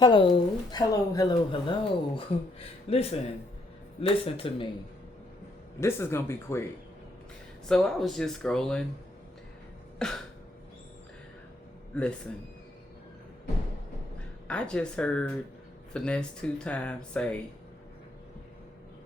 Hello, hello, hello, hello. Listen to me. This is gonna be quick. So I was just scrolling. Listen, I just heard Finesse 2 times say,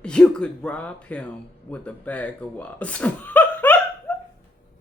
you could rob him with a bag of wasps.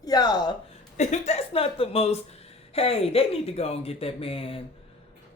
Y'all, if that's not the most, hey, they need to go and get that man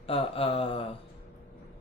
uh, uh,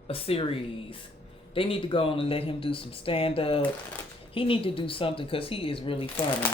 a series. They need to go on and let him do some stand up. He need to do something because he is really funny,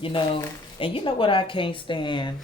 you know. And you know what I can't stand?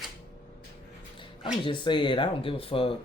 I'm gonna just say it. I don't give a fuck.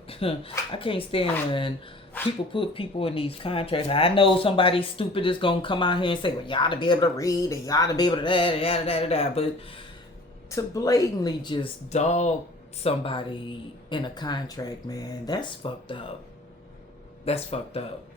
I can't stand when people put people in these contracts. I know somebody stupid is gonna come out here and say, "Well, you ought to be able to read, and you ought to be able to da." But to blatantly just dog somebody in a contract, man, that's fucked up. That's fucked up.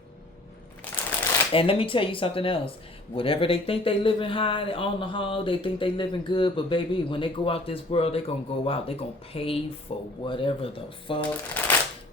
And let me tell you something else. Whatever they think they living high on the hall, they think they living good, but baby, when they go out this world, they gonna go out. They gonna pay for whatever the fuck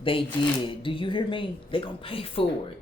they did. Do you hear me? They gonna pay for it.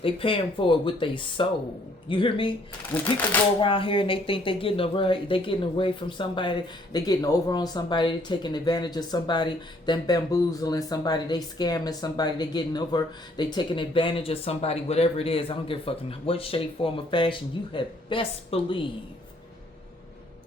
They paying for it with their soul. You hear me? When people go around here and they think they getting away from somebody, they getting over on somebody, they taking advantage of somebody, them bamboozling somebody, they scamming somebody, they getting over, they taking advantage of somebody, whatever it is. I don't give a fucking what shape, form, or fashion. You had best believe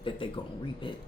that they gonna reap it,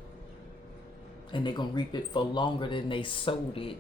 and they gonna reap it for longer than they sowed it.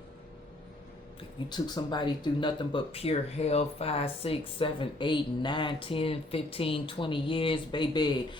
If you took somebody through nothing but pure hell 5, 6, 7, 8, 9, 10, 15, 20 years, baby,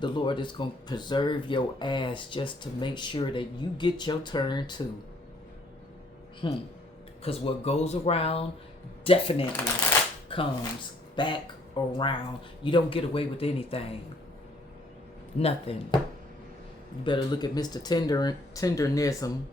the Lord is going to preserve your ass just to make sure that you get your turn too. Because what goes around definitely comes back around. You don't get away with anything. Nothing. You better look at Mr. Tenderism.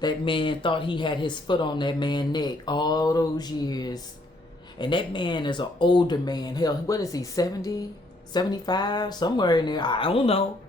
That man thought he had his foot on that man's neck all those years. And that man is an older man. Hell, what is he, 70, 75? Somewhere in there. I don't know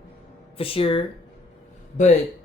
for sure. But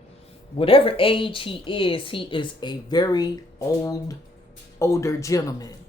whatever age he is a very older gentleman.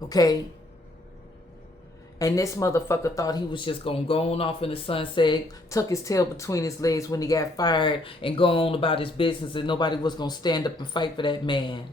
Okay? And this motherfucker thought he was just going to go on off in the sunset, tuck his tail between his legs when he got fired, and go on about his business, and nobody was going to stand up and fight for that man.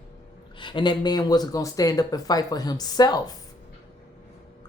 And that man wasn't going to stand up and fight for himself.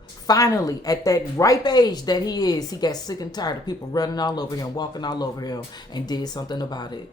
Finally, at that ripe age that he is, he got sick and tired of people running all over him, walking all over him, and did something about it.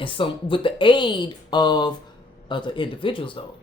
And so, with the aid of other individuals, though,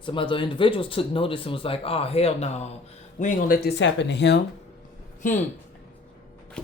some other individuals took notice and was like, oh, hell no. We ain't gonna let this happen to him.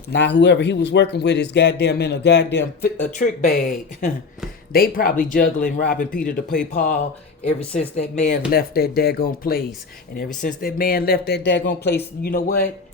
Now whoever he was working with is goddamn in a goddamn trick bag. They probably juggling robbing Peter to pay Paul ever since that man left that daggone place. And ever since that man left that daggone place, you know what?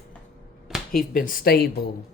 He's been stable.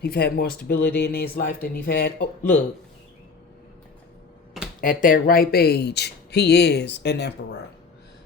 He's had more stability in his life than he's had. Oh, look. At that ripe age, he is an emperor.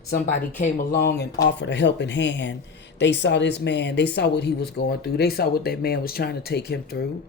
Somebody came along and offered a helping hand. They saw this man. They saw what he was going through. They saw what that man was trying to take him through.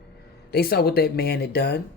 They saw what that man had done.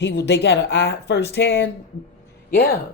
They got an eye firsthand. Yeah.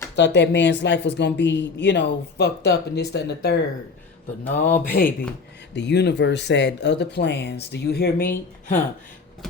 Thought that man's life was going to be, fucked up and this, that, and the third. But no, baby. The universe had other plans. Do you hear me?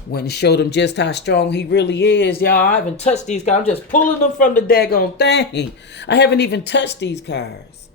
When it showed him just how strong he really is, y'all. I haven't touched these cars. I'm just pulling them from the daggone thing. I haven't even touched these cars.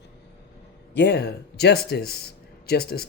Yeah, justice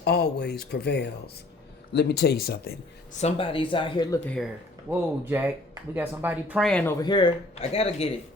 always prevails. Let me tell you something. Somebody's out here. Look at here. Whoa, Jack. We got somebody praying over here. I gotta get it.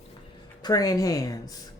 Praying hands.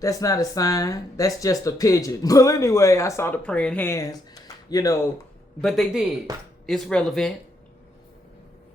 That's not a sign. That's just a pigeon. But anyway, I saw the praying hands. But they did. It's relevant.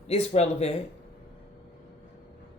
It's relevant.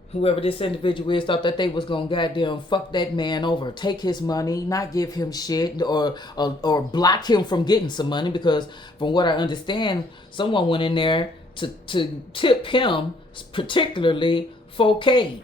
Whoever this individual is thought that they was gonna goddamn fuck that man over, take his money, not give him shit, or block him from getting some money, because from what I understand, someone went in there to tip him particularly $4K.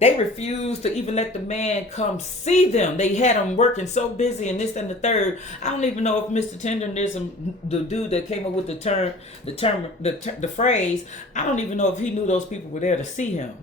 They refused to even let the man come see them. They had him working so busy and this and the third. I don't even know if Mr. Tenderism, the dude that came up with the phrase, I don't even know if he knew those people were there to see him.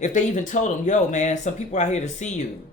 If they even told him, yo, man, some people out here to see you.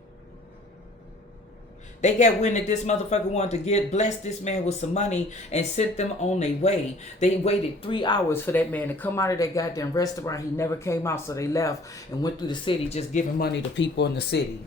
They got wind that this motherfucker wanted to bless this man with some money and sent them on their way. They waited 3 hours for that man to come out of that goddamn restaurant. He never came out, so they left and went through the city just giving money to people in the city.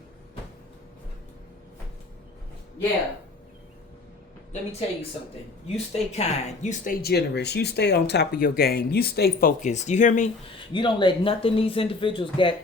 Yeah. Let me tell you something. You stay kind. You stay generous. You stay on top of your game. You stay focused. You hear me? You don't let nothing these individuals got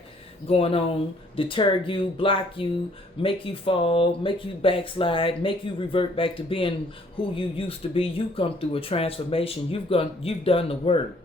going on deter you, block you, make you fall, make you backslide, make you revert back to being who you used to be. You come through a transformation. You've done the work.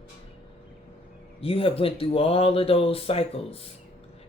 You have went through all of those cycles,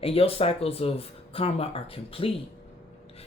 and your cycles of karma are complete.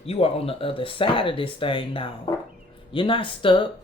You are on the other side of this thing now. You're not stuck.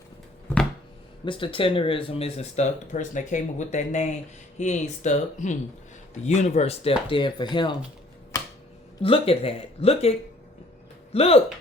Mr. Tenderism isn't stuck. The person that came up with that name, he ain't stuck. The universe stepped in for him. Look at that. Look.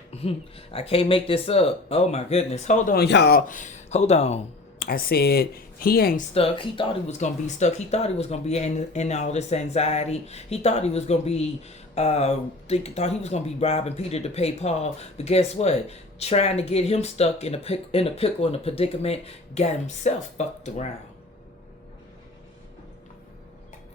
I can't make this up. Oh my goodness. Hold on, y'all. Hold on. I said he ain't stuck. He thought he was going to be stuck. He thought he was going to be in all this anxiety. He thought he was going to be thought he was going to be robbing Peter to pay Paul. But guess what? Trying to get him stuck in a pickle, in a predicament, got himself fucked around.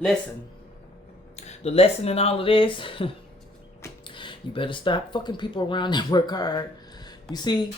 Listen, the lesson in all of this, you better stop fucking people around that work hard. You see,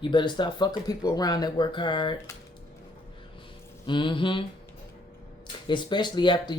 you better stop fucking people around that work hard. Especially after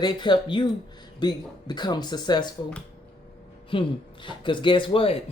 they've helped you become successful. Because guess what?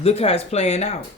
Look how it's playing out.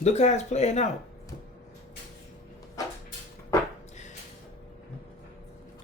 Look how it's playing out.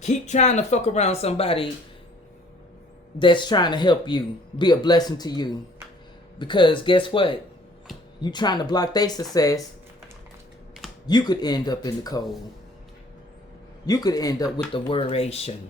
Keep trying to fuck around somebody that's trying to help you, be a blessing to you. Because guess what? You trying to block their success, you could end up in the cold. You could end up with the worration.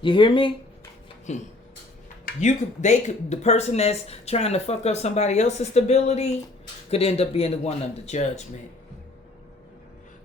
You hear me? The person that's trying to fuck up somebody else's stability could end up being the one under judgment.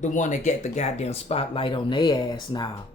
The one that get the goddamn spotlight on their ass now.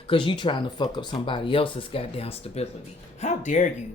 Because you trying to fuck up somebody else's goddamn stability. How dare you?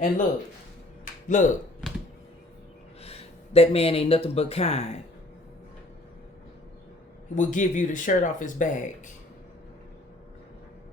And look. That man ain't nothing but kind. He will give you the shirt off his back.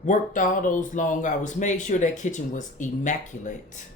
Worked all those long hours. Made sure that kitchen was immaculate.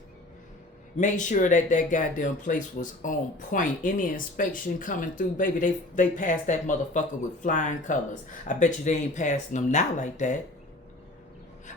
Made sure that goddamn place was on point. Any inspection coming through, baby, they passed that motherfucker with flying colors. I bet you they ain't passing them now like that.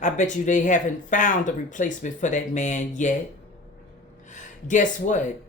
I bet you they haven't found a replacement for that man yet. Guess what?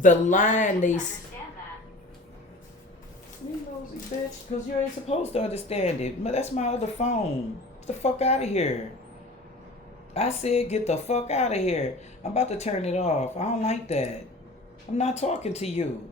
The line they... You nosy bitch, because you ain't supposed to understand it. But that's my other phone. Get the fuck out of here. I said get the fuck out of here. I'm about to turn it off. I don't like that. I'm not talking to you.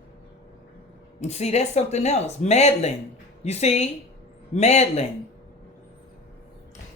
And see, that's something else. Meddling. You see? Meddling.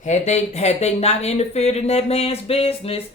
Had they not interfered in that man's business,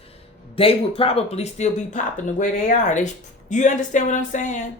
they would probably still be popping the way they are. You understand what I'm saying?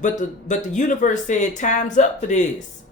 But the universe said time's up for this.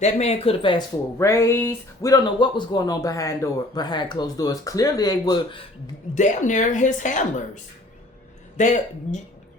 That man could have asked for a raise. We don't know what was going on behind closed doors. Clearly, they were damn near his handlers.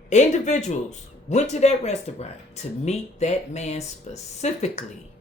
Individuals went to that restaurant to meet that man specifically,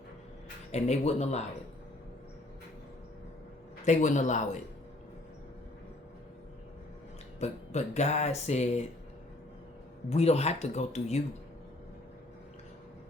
and they wouldn't allow it. They wouldn't allow it. But God said, we don't have to go through you.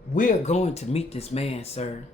We're going to meet this man, sir.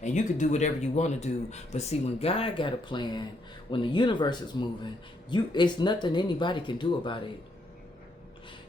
And you can do whatever you want to do. But see, when God got a plan, when the universe is moving, it's nothing anybody can do about it.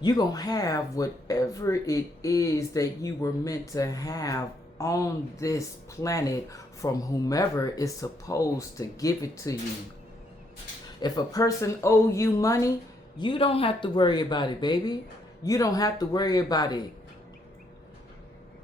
You're going to have whatever it is that you were meant to have on this planet from whomever is supposed to give it to you. If a person owe you money, you don't have to worry about it, baby. You don't have to worry about it.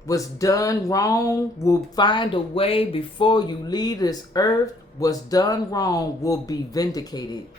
What's done wrong will find a way before you leave this earth. What's done wrong will be vindicated.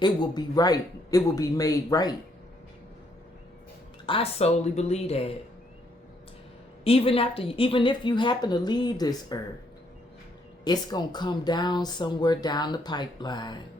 It will be right. It will be made right. I solely believe that. Even if you happen to leave this earth, it's gonna come down somewhere down the pipeline.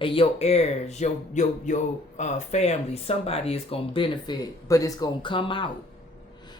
And your heirs, your family, somebody is gonna benefit, but it's gonna come out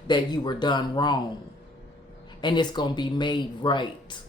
that you were done wrong, and it's gonna be made right,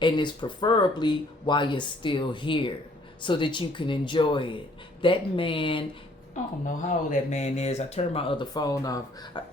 and it's preferably while you're still here, so that you can enjoy it. That man, I don't know how old that man is. I turned my other phone off.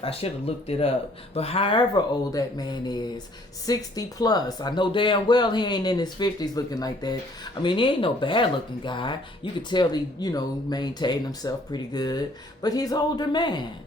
I should have looked it up. But however old that man is, 60 plus. I know damn well he ain't in his 50s looking like that. I mean, he ain't no bad looking guy. You could tell he, maintained himself pretty good. But he's an older man.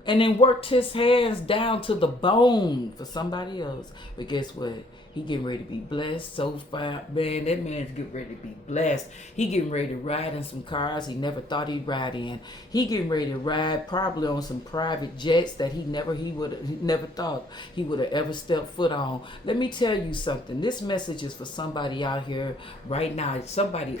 And then worked his hands down to the bone for somebody else. But guess what? He getting ready to be blessed so far. Man, that man's getting ready to be blessed. He getting ready to ride in some cars he never thought he'd ride in. He getting ready to ride probably on some private jets that he never thought he would have ever stepped foot on. Let me tell you something. This message is for somebody out here right now. Somebody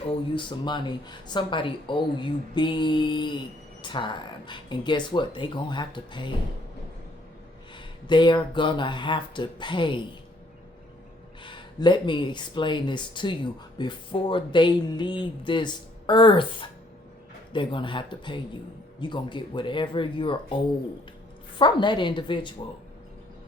owe you some money. Somebody owe you big time. And guess what? They gonna have to pay. They're gonna have to pay. Let me explain this to you. Before they leave this earth, they're going to have to pay you. You're going to get whatever you're owed from that individual.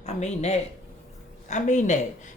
I mean that.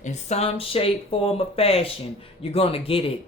In some shape, form, or fashion, you're going to get it.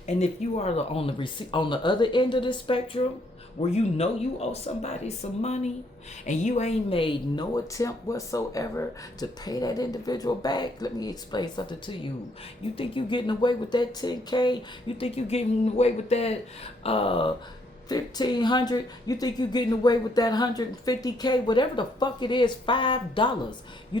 And if you are on the other end of the spectrum, where you owe somebody some money and you ain't made no attempt whatsoever to pay that individual back, let me explain something to you. You think you getting away with that $10K? You think you getting away with that $1,500? You think you getting away with that $150K? Whatever the fuck it is, $5. You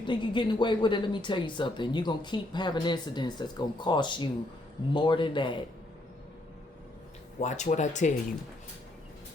think you getting away with it? Let me tell you something. You're going to keep having incidents that's going to cost you more than that. Watch what I tell you.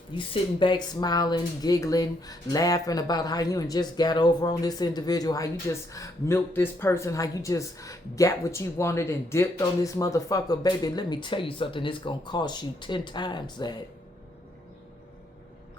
You sitting back smiling, giggling, laughing about how you just got over on this individual, how you just milked this person, how you just got what you wanted and dipped on this motherfucker. Baby, let me tell you something. It's going to cost you 10 times that.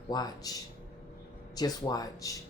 Watch. Just watch.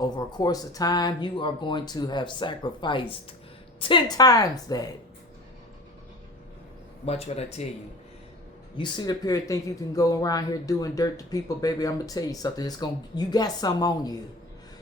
Over a course of time, you are going to have sacrificed 10 times that. Watch what I tell you. You sit up here and think you can go around here doing dirt to people, baby. I'm going to tell you something. You got some on you.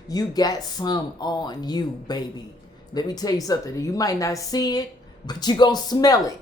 You got some on you, baby. Let me tell you something. You might not see it, but you're going to smell it.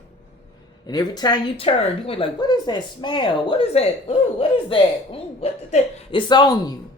And every time you turn, you're going to be like, what is that smell? What is that? Ooh, what is that? Ooh, what is that? It's on you.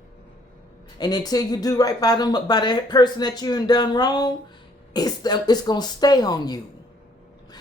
And until you do right by that person that you done wrong, it's going to stay on you.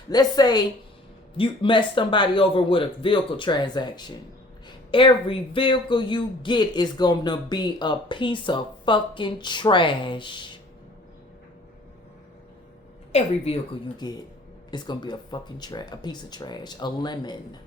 Let's say you mess somebody over with a vehicle transaction. Every vehicle you get is going to be a piece of fucking trash. Every vehicle you get is going to be a fucking a piece of trash. A lemon.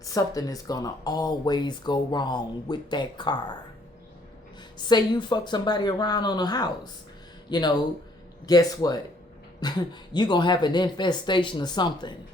Something is going to always go wrong with that car. Say you fuck somebody around on a house. Guess what? You're going to have an infestation of something.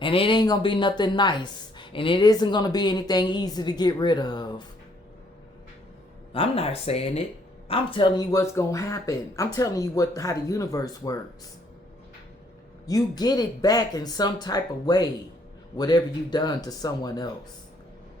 And it ain't going to be nothing nice. And it isn't going to be anything easy to get rid of. I'm not saying it. I'm telling you what's going to happen. I'm telling you how the universe works. You get it back in some type of way. Whatever you've done to someone else.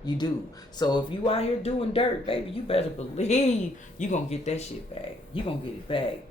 You do. So if you out here doing dirt, baby, you better believe you're going to get that shit back. You're going to get it back.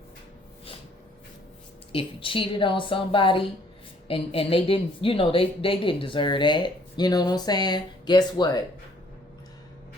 If you cheated on somebody and they didn't, they didn't deserve that. You know what I'm saying? Guess what?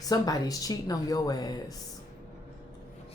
Somebody's cheating on your ass.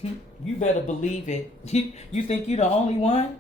You better believe it. You think you're the only one?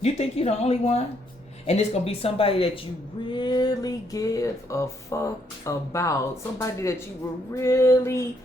You think you're the only one? And it's going to be somebody that you really give a fuck about. Somebody that you will really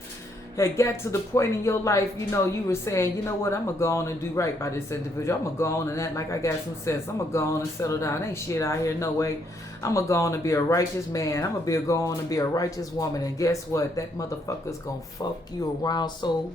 had got to the point in your life, you know, you were saying, you know what, I'm going to go on and do right by this individual. I'm going to go on and act like I got some sense. I'm going to go on and settle down. Ain't shit out here, no way. I'm going to go on and be a righteous man. I'm going to go on and be a righteous woman. And guess what? That motherfucker's going to fuck you around so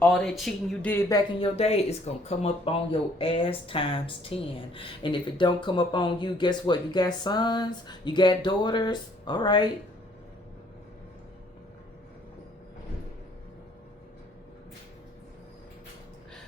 all that cheating you did back in your day is going to come up on your ass times 10. And if it don't come up on you, guess what? You got sons, you got daughters. All right.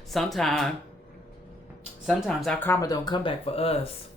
Sometimes our karma don't come back for us.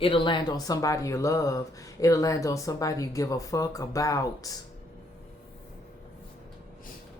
It'll land on somebody you love. It'll land on somebody you give a fuck about.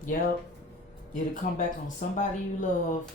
Yep. It'll come back on somebody you love.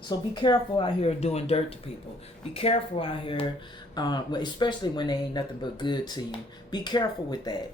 So be careful out here doing dirt to people. Be careful out here, especially when they ain't nothing but good to you. Be careful with that.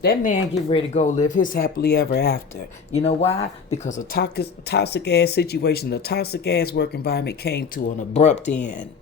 That man get ready to go live his happily ever after. You know why? Because a toxic ass situation, a toxic ass work environment came to an abrupt end.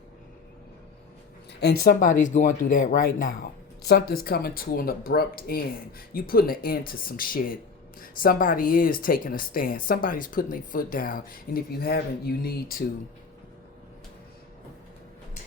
And somebody's going through that right now. Something's coming to an abrupt end. You putting an end to some shit. Somebody is taking a stand. Somebody's putting their foot down. And if you haven't, you need to.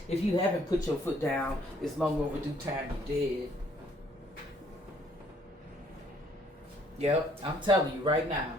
If you haven't put your foot down, it's long overdue time you did. Yep, I'm telling you right now.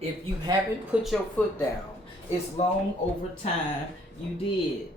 If you haven't put your foot down, it's long over time you did.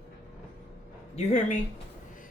You hear me?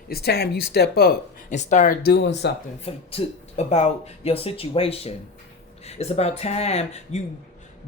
It's time you step up and start doing something about your situation. It's about time you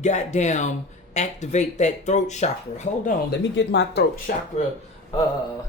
goddamn activate that throat chakra. Hold on, let me get my throat chakra. Yeah.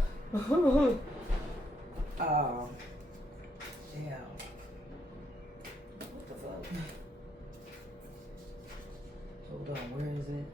Hold on, where is it?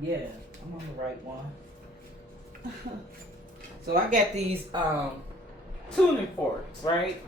Yeah, I'm on the right one. So I got these tuning forks, right?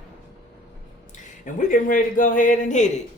And we're getting ready to go ahead and hit it.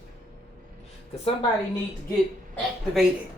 Because somebody needs to get activated.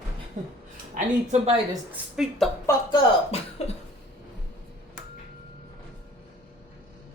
I need somebody to speak the fuck up.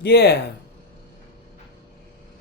Yeah.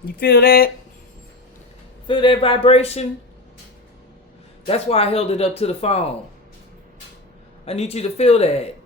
You feel that? Feel that vibration? That's why I held it up to the phone. I need you to feel that.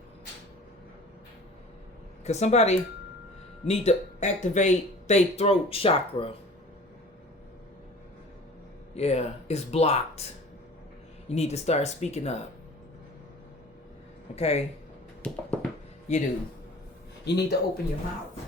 Because somebody need to activate their throat chakra. Yeah, it's blocked. You need to start speaking up. Okay? You do. You need to open your mouth.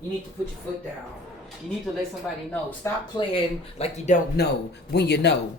You need to put your foot down. You need to let somebody know. Stop playing like you don't know when you know.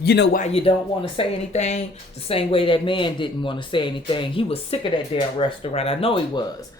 You know why you don't want to say anything? The same way that man didn't want to say anything. He was sick of that damn restaurant. I know he was.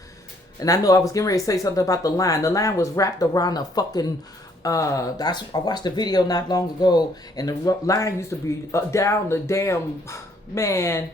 And I know I was getting ready to say something about the line. The line was wrapped around a fucking... I watched a video not long ago, and the line used to be down the damn... Man,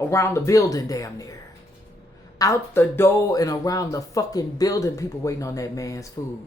around the building damn near. Out the door and around the fucking building, people waiting on that man's food.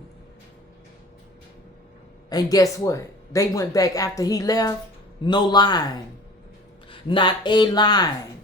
And guess what? They went back after he left. No line. Not a line.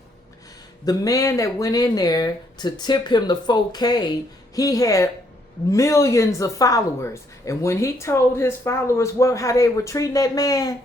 The man that went in there to tip him the 4K, he had millions of followers. And when he told his followers how they were treating that man,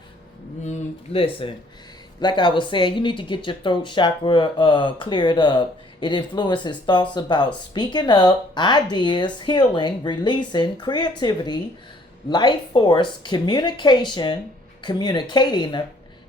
listen, like I was saying, you need to get your throat chakra cleared up. It influences thoughts about speaking up, ideas, healing, releasing, creativity, life force, communicating,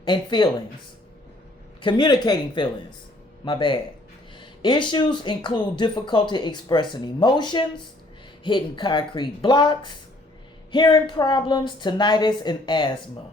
and feelings. Communicating feelings. My bad. Issues include difficulty expressing emotions, hitting concrete blocks, hearing problems, tinnitus, and asthma.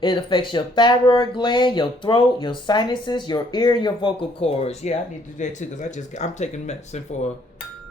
It affects your thyroid gland, your throat, your sinuses, your ear, and your vocal cords. Yeah, I need to do that too because I'm taking medicine for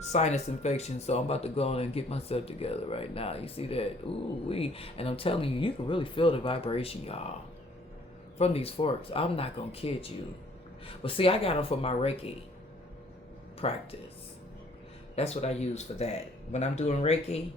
sinus infection, so I'm about to go on and get myself together right now. You see that? Ooh wee! And I'm telling you, you can really feel the vibration, y'all, from these forks. I'm not gonna kid you. But see, I got them for my Reiki practice. That's what I use for that. When I'm doing Reiki,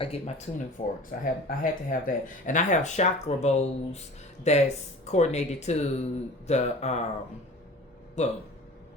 I get my tuning forks. I had to have that, and I have chakra bowls that's coordinated to the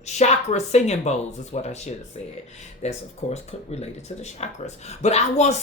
Chakra singing bowls is what I should have said. That's of course related to the chakras. But I want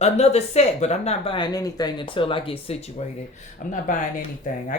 another set, but I'm not buying anything until I get situated. I'm not buying anything. I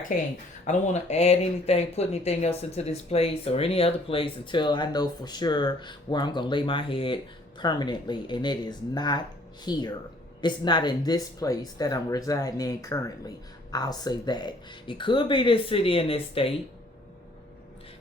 don't want to add anything, put anything else into this place or any other place until I know for sure where I'm gonna lay my head permanently. And it is not here. It's not in this place that I'm residing in currently. I'll say that. It could be this city and this state.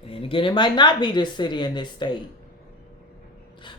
And then again, it might not be this city and this state.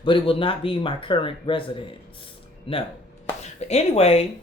But it will not be my current residence. No. But anyway,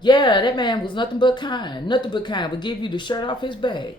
yeah, that man was nothing but kind. Nothing but kind. Would give you the shirt off his back.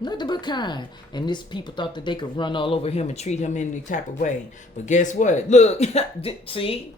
Nothing but kind. And these people thought that they could run all over him and treat him any type of way. But guess what? Look, see?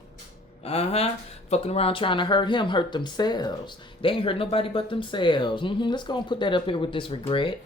Fucking around trying to hurt him, hurt themselves. They ain't hurt nobody but themselves. Let's go and put that up here with this regret.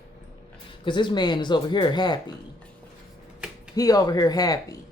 Because this man is over here happy. He over here happy.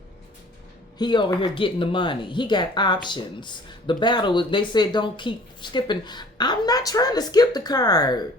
He over here getting the money. He got options. The battle, they said don't keep skipping. I'm not trying to skip the card.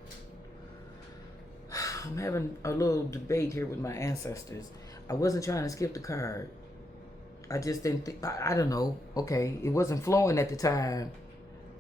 I'm having a little debate here with my ancestors. I wasn't trying to skip the card. I just didn't think, I don't know. Okay, it wasn't flowing at the time.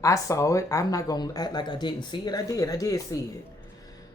I saw it. I'm not going to act like I didn't see it. I did see it.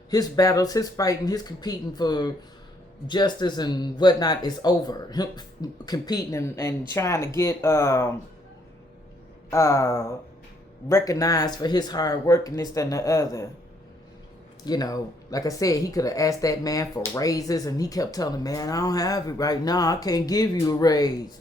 His battles, his fighting, his competing for justice and whatnot is over. Him competing and trying to get recognized for his hard work and this, that, and the other. You know, like I said, he could have asked that man for raises and he kept telling him, man, I don't have it right now. I can't give you a raise.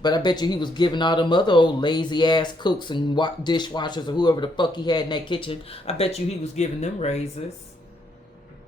But I bet you he was giving all them other old lazy ass cooks and dishwashers or whoever the fuck he had in that kitchen. I bet you he was giving them raises.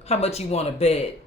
How much you want to bet?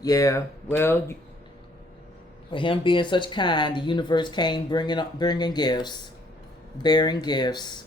Yeah, well, for him being such kind, the universe came bringing gifts, bearing gifts.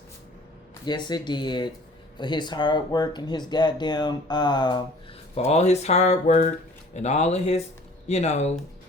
Yes, it did. For his hard work and his goddamn, for all his hard work and all of his,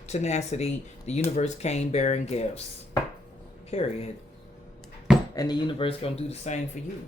tenacity, the universe came bearing gifts. Period. And the universe gonna do the same for you.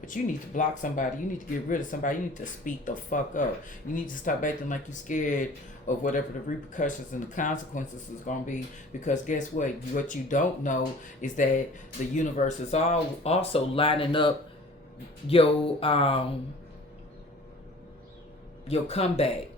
But you need to block somebody. You need to get rid of somebody. You need to speak the fuck up. You need to stop acting like you're scared of whatever the repercussions and the consequences is going to be. Because guess what? What you don't know is that the universe is also lining up your comeback.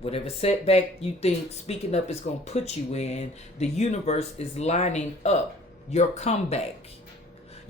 Whatever setback you think speaking up is going to put you in, the universe is lining up your comeback.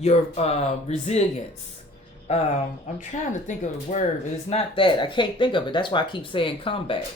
Your resilience. I'm trying to think of the word, but it's not that. I can't think of it. That's why I keep saying comeback.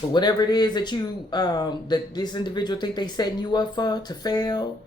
But whatever it is that you, that this individual think they setting you up for to fail,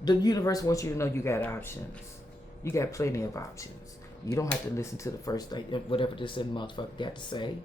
the universe wants you to know you got options. You got plenty of options. You don't have to listen to the first thing, whatever this motherfucker got to say.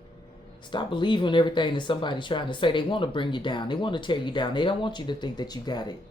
Stop believing everything that somebody's trying to say. They want to bring you down. They want to tear you down. They don't want you to think that you got it.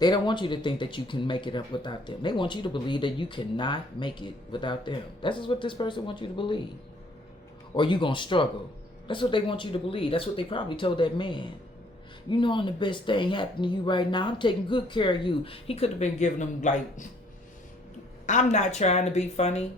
They don't want you to think that you can make it up without them. They want you to believe that you cannot make it without them. That's just what this person wants you to believe. Or you going to struggle. That's what they want you to believe. That's what they probably told that man. You know I'm the best thing happening to you right now. I'm taking good care of you. He could have been giving them I'm not trying to be funny.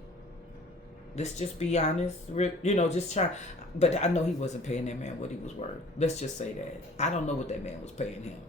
Let's just be honest. Just try. But I know he wasn't paying that man what he was worth. Let's just say that. I don't know what that man was paying him.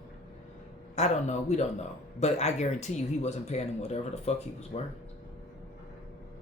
I don't know. We don't know. But I guarantee you he wasn't paying him whatever the fuck he was worth.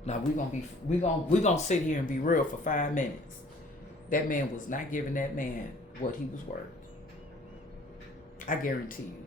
Now we're gonna sit here and be real for 5 minutes. That man was not giving that man what he was worth. I guarantee you.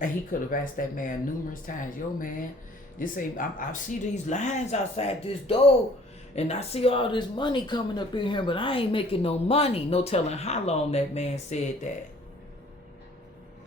And he could have asked that man numerous times, yo man, this ain't I see these lines outside this door. And I see all this money coming up in here, but I ain't making no money. No telling how long that man said that.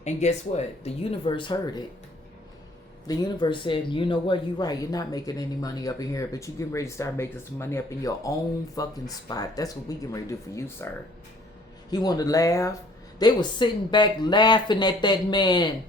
And guess what? The universe heard it. The universe said, you know what? You're right. You're not making any money up in here, but you're getting ready to start making some money up in your own fucking spot. That's what we getting ready to do for you, sir. He wanted to laugh. They were sitting back laughing at that man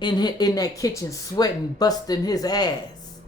in that kitchen, sweating, busting his ass.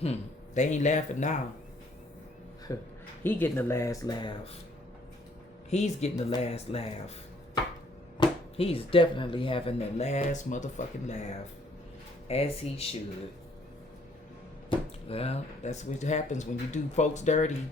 They ain't laughing now. He getting the last laugh. He's getting the last laugh. He's definitely having the last motherfucking laugh. As he should. Well, that's what happens when you do folks dirty.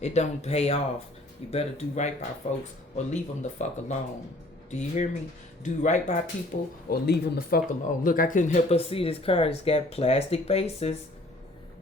It don't pay off. You better do right by folks or leave them the fuck alone. Do you hear me? Do right by people or leave them the fuck alone. Look, I couldn't help but see this card. It's got plastic faces.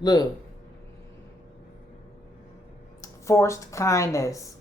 Look. Forced kindness.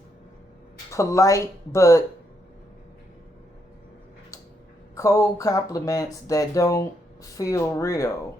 Polite but cold compliments that don't feel real.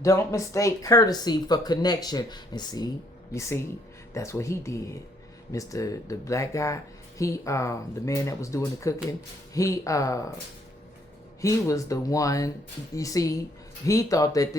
Don't mistake courtesy for connection. And see, you see, that's what he did. The black guy, the man that was doing the cooking, he was the one, you see, he thought that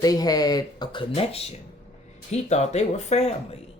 they had a connection. He thought they were family,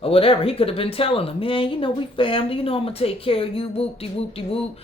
or whatever. He could have been telling them, man, we family, I'm going to take care of you, whoop-de-whoop-de-whoop,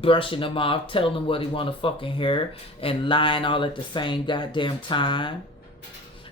brushing them off, telling them what he want to fucking hear, and lying all at the same goddamn time.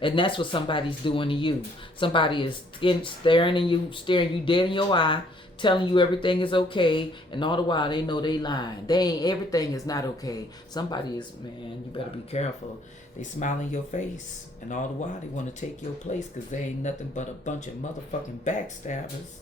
And that's what somebody's doing to you. Somebody is staring you dead in your eye, telling you everything is okay, and all the while they know they lying. Everything is not okay. Somebody is, man, you better be careful. They smile in your face, and all the while they want to take your place because they ain't nothing but a bunch of motherfucking backstabbers.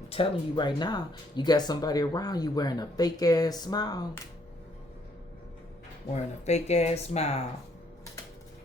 I'm telling you right now, you got somebody around you wearing a fake ass smile.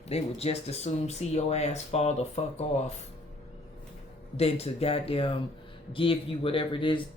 They would just as soon see your ass fall the fuck off than to goddamn give you whatever it is.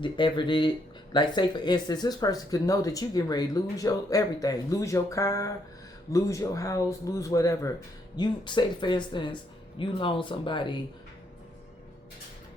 Like, say for instance, this person could know that you getting ready to lose your everything, lose your car, lose your house, lose whatever. You say for instance, you loan somebody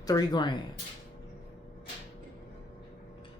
$3,000,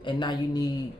and now you need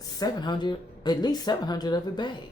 700, at least 700 of it back.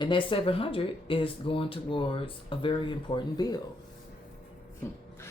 And that 700 is going towards a very important bill.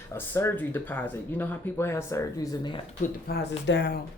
A surgery deposit. You know how people have surgeries and they have to put deposits down?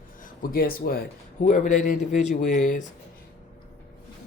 Well, guess what? Whoever that individual is,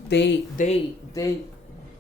they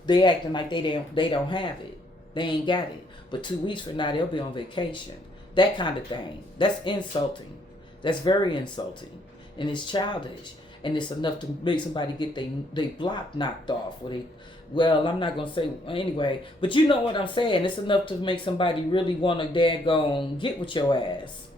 acting like they don't have it. They ain't got it. But 2 weeks from now, they'll be on vacation. That kind of thing. That's insulting. That's very insulting. And it's childish. And it's enough to make somebody get they block knocked off. Well, I'm not going to say anyway. But you know what I'm saying. It's enough to make somebody really want to daggone get with your ass.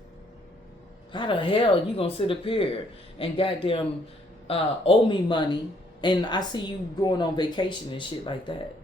How the hell you going to sit up here and goddamn owe me money, and I see you going on vacation and shit like that?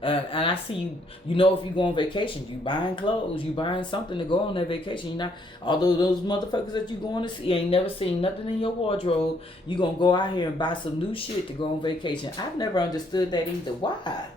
And I see you, if you go on vacation, you buying clothes, you buying something to go on that vacation. Although those motherfuckers that you going to see ain't never seen nothing in your wardrobe, you going to go out here and buy some new shit to go on vacation. I've never understood that either. Why?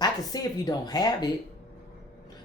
I can see if you don't have it.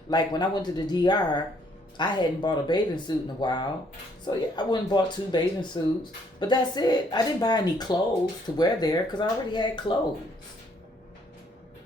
Like when I went to the DR, I hadn't bought a bathing suit in a while. So yeah, I went and bought 2 bathing suits. But that's it. I didn't buy any clothes to wear there because I already had clothes.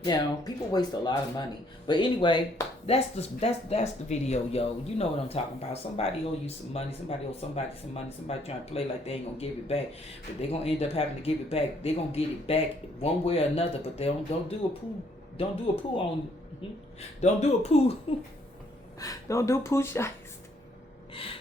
People waste a lot of money. But anyway, that's the video, yo. You know what I'm talking about. Somebody owe you some money. Somebody owe somebody some money. Somebody trying to play like they ain't going to give it back. But they're going to end up having to give it back. They're going to get it back one way or another. But they don't do a poo. Don't do a poo on. Don't do a poo. Don't do poo shies.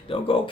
Don't go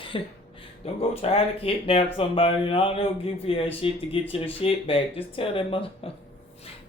trying to kidnap somebody and all that goofy ass shit to get your shit back. Just tell that motherfucker.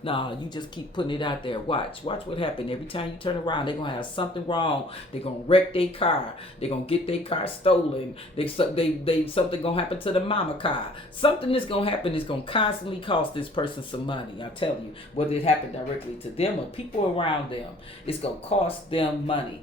Nah, you just keep putting it out there. Watch what happens. Every time you turn around, they're going to have something wrong. They're going to wreck their car. They're going to get their car stolen. Something going to happen to the mama car. Something that's going to happen is going to constantly cost this person some money. I tell you, whether it happened directly to them or people around them, it's going to cost them money.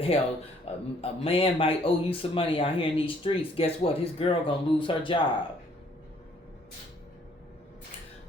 Hell, a man might owe you some money out here in these streets. Guess what? His girl going to lose her job.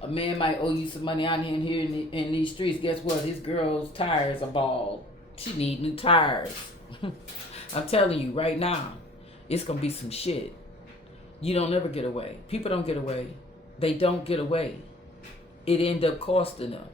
A man might owe you some money out here in these streets. Guess what? His girl's tires are bald. She need new tires. I'm telling you right now, it's going to be some shit. You don't ever get away. People don't get away. They don't get away. It end up costing them.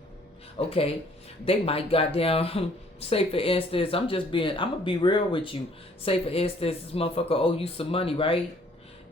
Okay, they might goddamn, say for instance, I'm going to be real with you. Say for instance, this motherfucker owe you some money, right?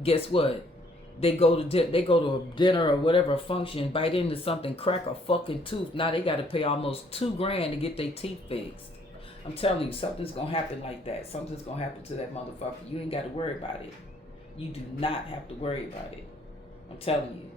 Guess what? They go to a dinner or whatever, a function, bite into something, crack a fucking tooth. Now they got to pay almost $2,000 to get their teeth fixed. I'm telling you, something's gonna happen like that. Something's gonna happen to that motherfucker. You ain't got to worry about it. You do not have to worry about it. I'm telling you.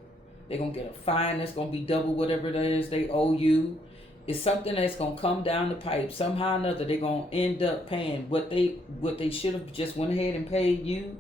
They're gonna get a fine that's gonna be double whatever it is they owe you. It's something that's gonna come down the pipe. Somehow or another, they're gonna end up paying what they should have just went ahead and paid you,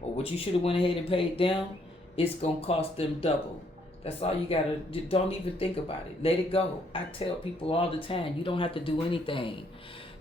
or what you should have went ahead and paid them. It's gonna cost them double. That's all you gotta do. Don't even think about it. Let it go. I tell people all the time, you don't have to do anything.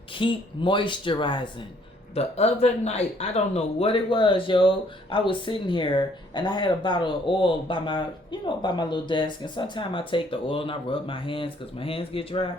Keep moisturizing. The other night, I don't know what it was, yo. I was sitting here and I had a bottle of oil by my little desk. And sometimes I take the oil and I rub my hands because my hands get dry.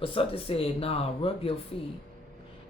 But something said, nah, rub your feet.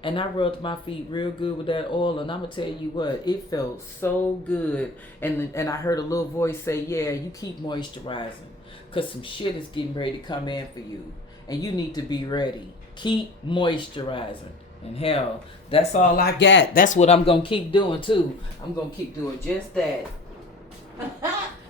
And I rubbed my feet real good with that oil, and I'm gonna tell you what, it felt so good. And I heard a little voice say, yeah, you keep moisturizing, cause some shit is getting ready to come in for you, and you need to be ready. Keep moisturizing. And hell, that's all I got. That's what I'm gonna keep doing too. I'm gonna keep doing just that.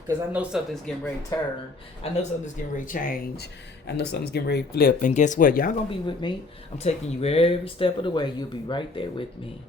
Cause I know something's getting ready to turn. I know something's getting ready to change. I know something's getting ready to flip. And guess what? Y'all gonna be with me. I'm taking you every step of the way. You'll be right there with me.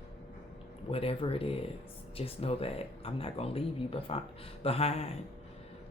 Whatever it is. Just know that. I'm not gonna leave you behind.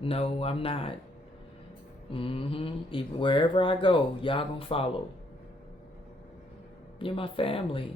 No, I'm not. Even wherever I go, y'all gonna follow. You're my family.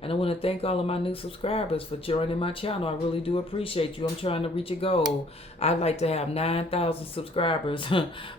And I want to thank all of my new subscribers for joining my channel. I really do appreciate you. I'm trying to reach a goal. I'd like to have 9,000 subscribers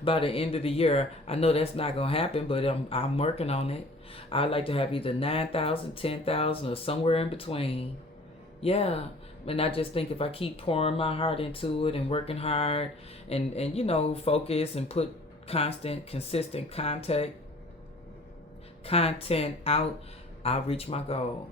by the end of the year. I know that's not going to happen, but I'm working on it. I'd like to have either 9,000, 10,000, or somewhere in between. Yeah. And I just think if I keep pouring my heart into it and working hard and focus and put consistent content out, I'll reach my goal.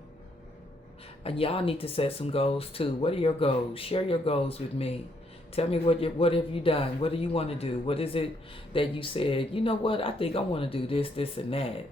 And y'all need to set some goals too. What are your goals? Share your goals with me. Tell me what have you done? What do you want to do? What is it that you said, you know what, I think I want to do this, this, and that.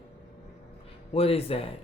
What is that?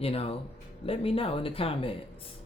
Let me know in the comments.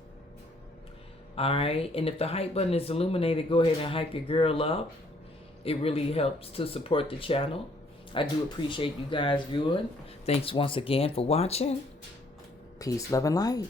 All right. And if the hype button is illuminated, go ahead and hype your girl up. It really helps to support the channel. I do appreciate you guys viewing. Thanks once again for watching. Peace, love, and light.